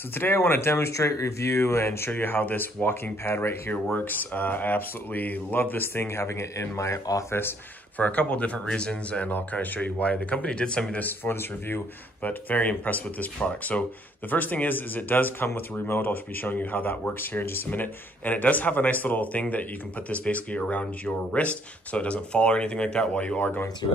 So today I want to demonstrate, review, and show you how this walking pad right here works. I absolutely love this thing, having it in my office for a couple of different reasons, and I'll kind of show you why. The company did send me this for this review, but very impressed with this product. So the first thing is it does come with a remote. I'll be showing you how that works here in just a minute. And it does have a nice little thing that you can put this basically around your wrist so it doesn't fall or anything like that while you are going through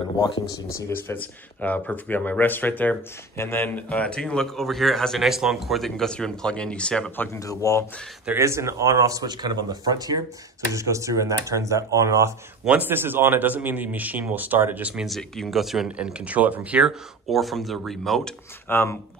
and walking. So you can see this fits perfectly on my wrist right there. And then taking a look over here, it has a nice long cord that can go through and plug in. You can see I have it plugged into the wall. There is an on and off switch kind of on the front here. So it just goes through and that turns that on and off. Once this is on, it doesn't mean the machine will start. It just means that you can go through and control it from here or from the remote.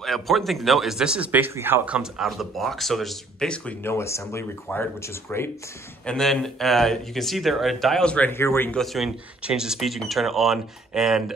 Important thing to note is this is basically how it comes out of the box. So there's basically no assembly required, which is great. And then you can see there are dials right here where you can go through and change the speed. You can turn it on and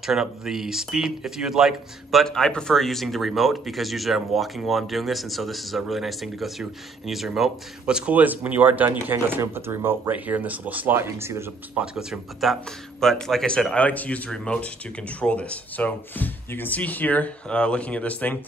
turn up the speed if you would like. But I prefer using the remote because usually I'm walking while I'm doing this. And so this is a really nice thing to go through and use the remote. What's cool is when you are done, you can go through and put the remote right here in this little slot. You can see there's a spot to go through and put that. But like I said, I like to use the remote to control this. So you can see here, looking at this thing,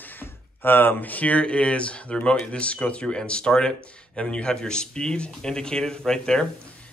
here is the remote. This go through and start it. And then you have your speed indicated right there.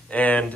And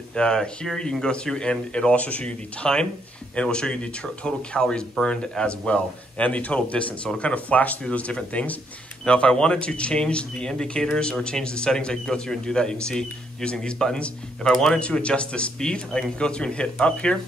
here you can go through and it'll also show you the time and it will show you the total calories burned as well and the total distance. So it'll kind of flash through those different things. Now, if I wanted to change the indicators or change the settings, I can go through and do that. You can see using these buttons. If I wanted to adjust the speed, I can go through and hit up here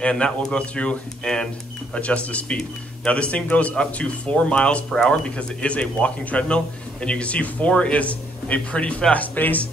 and that will go through and adjust the speed. Now this thing goes up to 4 miles per hour because it is a walking treadmill. And you can see 4 is a pretty fast pace.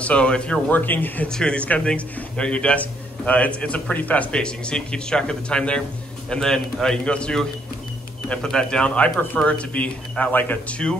So if you're working and doing these kind of things at your desk, it's a pretty fast pace. You can see it keeps track of the time there. And then you can go through and put that down. I prefer to be at like a 2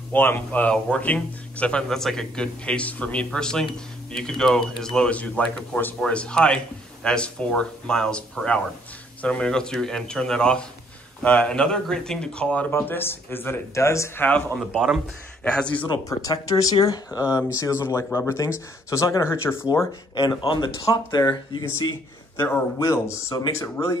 while I'm working because I find that's like a good pace for me personally. You could go as low as you'd like, of course, or as high as 4 miles per hour. So I'm going to go through and turn that off. Another great thing to call out about this is that it does have on the bottom, it has these little protectors here. You see those little like rubber things. So it's not going to hurt your floor. And on the top there, you can see there are wheels. So it makes it really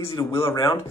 easy to wheel around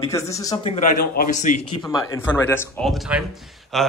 because this is something that I don't obviously keep in front of my desk all the time.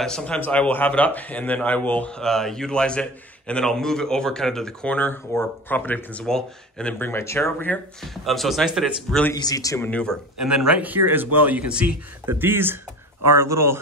Sometimes I will have it up and then I will utilize it. And then I'll move it over kind of to the corner or prop it against the wall and then bring my chair over here. So it's nice that it's really easy to maneuver. And then right here as well, you can see that these are little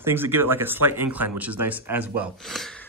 things that give it like a slight incline, which is nice as well.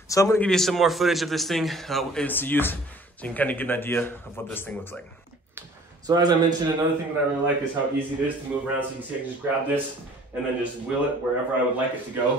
So I'm gonna give you some more footage of this thing it's to use so you can kind of get an idea of what this thing looks like. So as I mentioned, another thing that I really like is how easy it is to move around. So you can see I can just grab this and then just wheel it wherever I would like it to go,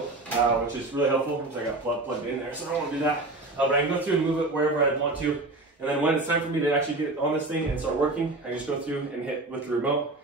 which is really helpful because I got plugged in there, so I don't want to do that. But I can go through and move it wherever I want to. And then when it's time for me to actually get on this thing and start working, I just go through and hit with the remote,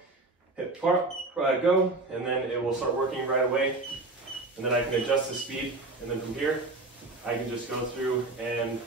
hit go, and then it will start working right away. And then I can adjust the speed. And then from here, I can just go through and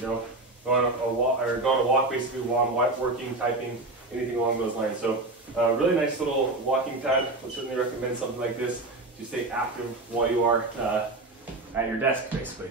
go on a walk basically while I'm working, typing, anything along those lines. So really nice little walking pad. I would certainly recommend something like this to stay active while you are at your desk basically.